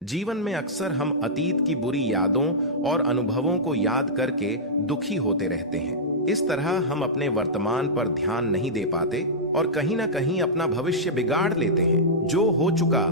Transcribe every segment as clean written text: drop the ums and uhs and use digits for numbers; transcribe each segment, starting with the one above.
जीवन में अक्सर हम अतीत की बुरी यादों और अनुभवों को याद करके दुखी होते रहते हैं। इस तरह हम अपने वर्तमान पर ध्यान नहीं दे पाते और कहीं ना कहीं अपना भविष्य बिगाड़ लेते हैं। जो हो चुका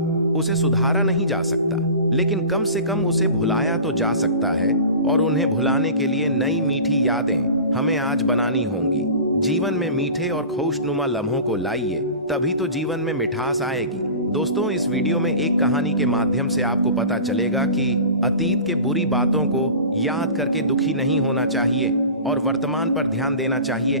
उसे सुधारा नहीं जा सकता, लेकिन कम से कम उसे भुलाया तो जा सकता है और उन्हें भुलाने के लिए नई मीठी यादें हमें आज बनानी होंगी। जीवन में मीठे और खुशनुमा लम्हों को लाइए, तभी तो जीवन में मिठास आएगी। दोस्तों, इस वीडियो में एक कहानी के माध्यम से आपको पता चलेगा कि अतीत के बुरी बातों को याद करके दुखी नहीं होना चाहिए और वर्तमान पर ध्यान देना चाहिए,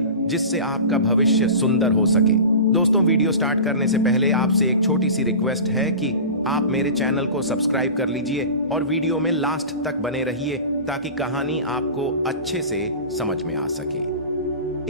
जिससे आपका भविष्य सुंदर हो सके। दोस्तों, वीडियो स्टार्ट करने से पहले आपसे एक छोटी सी रिक्वेस्ट है कि आप मेरे चैनल को सब्सक्राइब कर लीजिए और वीडियो में लास्ट तक बने रहिए ताकि कहानी आपको अच्छे से समझ में आ सके।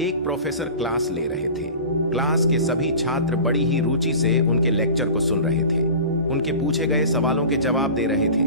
एक प्रोफेसर क्लास ले रहे थे। क्लास के सभी छात्र बड़ी ही रुचि से उनके लेक्चर को सुन रहे थे। उनके पूछे गए सवालों के जवाब दे रहे थे,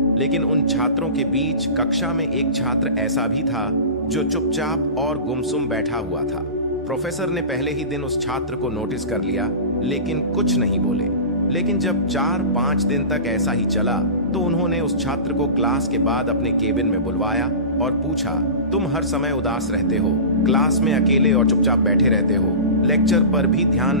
लेकिन उन छात्रों के बीच कक्षा में एक छात्र ऐसा भी था जो चुपचाप और गुमसुम बैठा हुआ था। प्रोफेसर ने पहले ही दिन उस छात्र को नोटिस कर लिया, लेकिन कुछ नहीं बोले। लेकिन जब 4-5 दिन तक ऐसा ही चला तो उन्होंने उस छात्र को क्लास के बाद अपने केबिन में बुलवाया और पूछा, तुम हर समय उदास रहते हो, क्लास में अकेले और चुपचाप बैठे रहते हो, लेक्चर पर भी ध्यान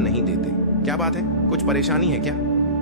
नहीं देते, क्या बात है? कुछ परेशानी है क्या?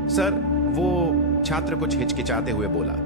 सर, वो छात्र कुछ हिचकिचाते हुए बोला,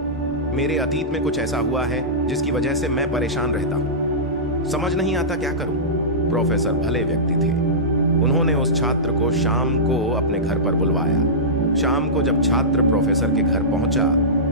मेरे अतीत में कुछ ऐसा हुआ है जिसकी वजह से मैं परेशान रहता हूँ, समझ नहीं आता क्या करूं। प्रोफेसर भले व्यक्ति थे। उन्होंने उस छात्र को शाम को अपने घर पर बुलवाया। शाम को जब छात्र प्रोफेसर के घर पहुंचा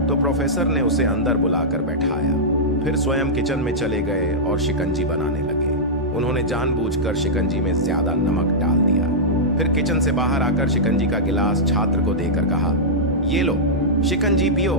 तो प्रोफेसर ने उसे अंदर बुलाकर बैठाया। फिर स्वयं किचन में चले गए और शिकंजी बनाने लगे। उन्होंने जानबूझकर शिकंजी में ज्यादा नमक डाल दिया। फिर किचन से बाहर आकर शिकंजी का गिलास छात्र को देकर कहा, ये लो, शिकंजी पियो।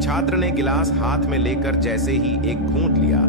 छात्र ने गिलास हाथ में लेकर जैसे ही एक घूंट लिया,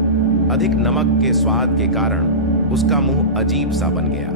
अधिक नमक के स्वाद के कारण उसका मुंह अजीब सा बन गया।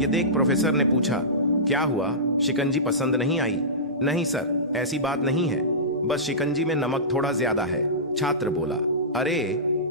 ये देख प्रोफेसर ने पूछा, क्या हुआ, शिकंजी पसंद नहीं आई? नहीं सर, ऐसी बात नहीं है, बस शिकंजी में नमक थोड़ा ज्यादा है। छात्र बोला, अरे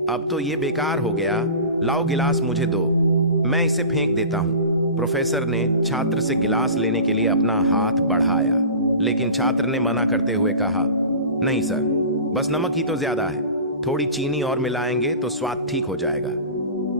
अब तो ये बेकार हो गया, लाओ गिलास मुझे दो, मैं इसे फेंक देता हूं। प्रोफेसर ने छात्र से गिलास लेने के लिए अपना हाथ बढ़ाया, लेकिन छात्र ने मना करते हुए कहा, नहीं सर, बस नमक ही तो ज्यादा है, थोड़ी चीनी और मिलाएंगे तो स्वाद ठीक हो जाएगा।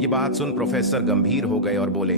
ये बात सुन प्रोफेसर गंभीर हो गए और बोले,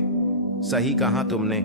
सही कहा तुमने,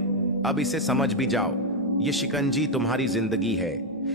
अब इसे समझ भी जाओ, ये शिकंजी तुम्हारी जिंदगी है,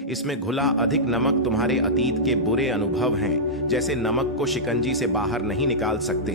इसमें घुला अधिक नमक तुम्हारे अतीत के बुरे अनुभव हैं। जैसे नमक को शिकंजी से बाहर नहीं निकाल सकते,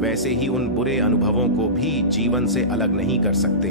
वैसे ही उन बुरे अनुभवों को भी जीवन से अलग नहीं कर सकते।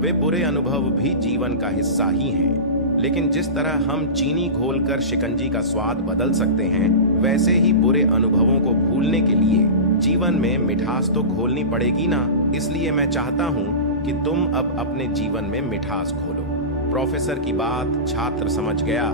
वे बुरे अनुभव भी जीवन का हिस्सा ही हैं। लेकिन जिस तरह हम चीनी घोलकर शिकंजी का स्वाद बदल सकते हैं, वैसे ही बुरे अनुभवों को भूलने के लिए जीवन में मिठास तो घोलनी पड़ेगी ना। इसलिए मैं चाहता हूँ कि तुम अब अपने जीवन में मिठास घोलो। प्रोफेसर की बात छात्र समझ गया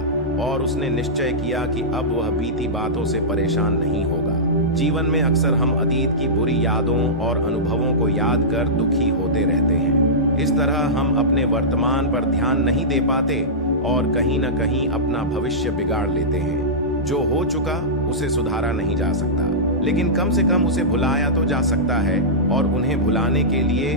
और उसने निश्चय किया कि अब वह बीती बातों से परेशान नहीं होगा। जीवन में अक्सर हम अतीत की बुरी यादों और अनुभवों को याद कर दुखी होते रहते हैं। इस तरह हम अपने वर्तमान पर ध्यान नहीं दे पाते और कहीं ना कहीं अपना भविष्य बिगाड़ लेते हैं। जो हो चुका उसे सुधारा नहीं जा सकता, लेकिन कम से कम उसे भुलाया तो जा सकता है और उन्हें भुलाने के लिए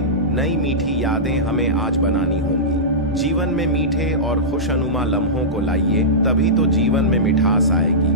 नई मीठी यादें हमें आज बनानी होंगी। जीवन में मीठे और खुशनुमा लम्हों को लाइए, तभी तो जीवन में मिठास आएगी।